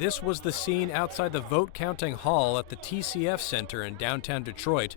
This was the scene outside the vote-counting hall at the TCF Center in downtown Detroit,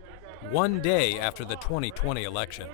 one day after the 2020 election.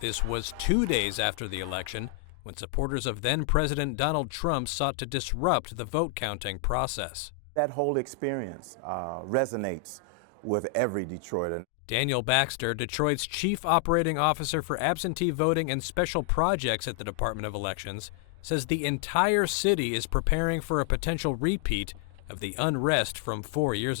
This was 2 days after the election, when supporters of then-President Donald Trump sought to disrupt the vote-counting process. That whole experience resonates with every Detroiter. Daniel Baxter, Detroit's chief operating officer for absentee voting and special projects at the Department of Elections, says the entire city is preparing for a potential repeat of the unrest from 4 years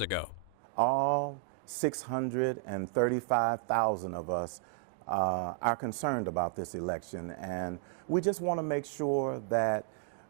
ago. All 635,000 of us are concerned about this election, and we just want to make sure that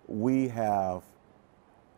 we have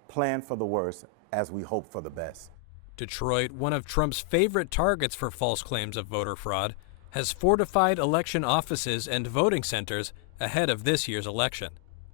planned for the worst as we hope for the best. Detroit, one of Trump's favorite targets for false claims of voter fraud, has fortified election offices and voting centers ahead of this year's election.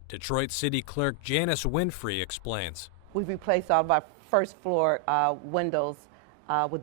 Detroit City Clerk Janice Winfrey explains. We've replaced all of our first floor windows with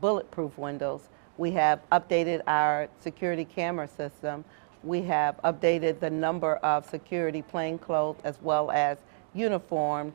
bulletproof windows. We have updated our security camera system. We have updated the number of security plainclothes as well as uniformed.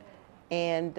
And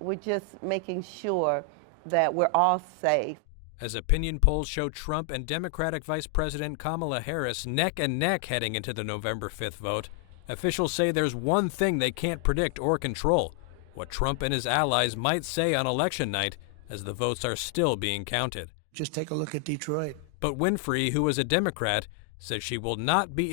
we're just making sure that we're all safe. As opinion polls show Trump and Democratic Vice President Kamala Harris neck and neck heading into the November 5th vote, officials say there's one thing they can't predict or control: what Trump and his allies might say on election night as the votes are still being counted. Just take a look at Detroit. But Winfrey, who is a Democrat, says she will not be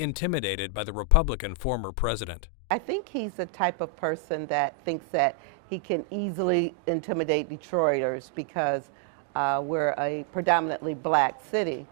intimidated by the Republican former president. I think he's the type of person that thinks that he can easily intimidate Detroiters because we're a predominantly black city.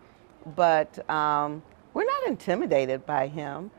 But we're not intimidated by him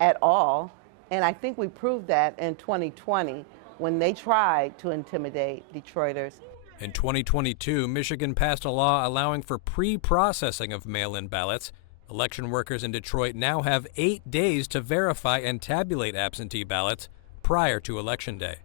at all. And I think we proved that in 2020 when they tried to intimidate Detroiters. In 2022, Michigan passed a law allowing for pre-processing of mail-in ballots. Election workers in Detroit now have 8 days to verify and tabulate absentee ballots prior to Election Day.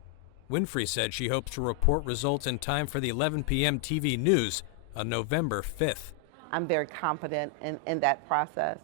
Winfrey said she hopes to report results in time for the 11 p.m. TV news on November 5th. I'm very confident in that process.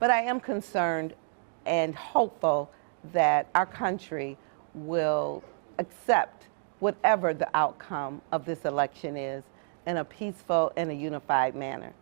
But I am concerned and hopeful that our country will accept whatever the outcome of this election is in a peaceful and a unified manner.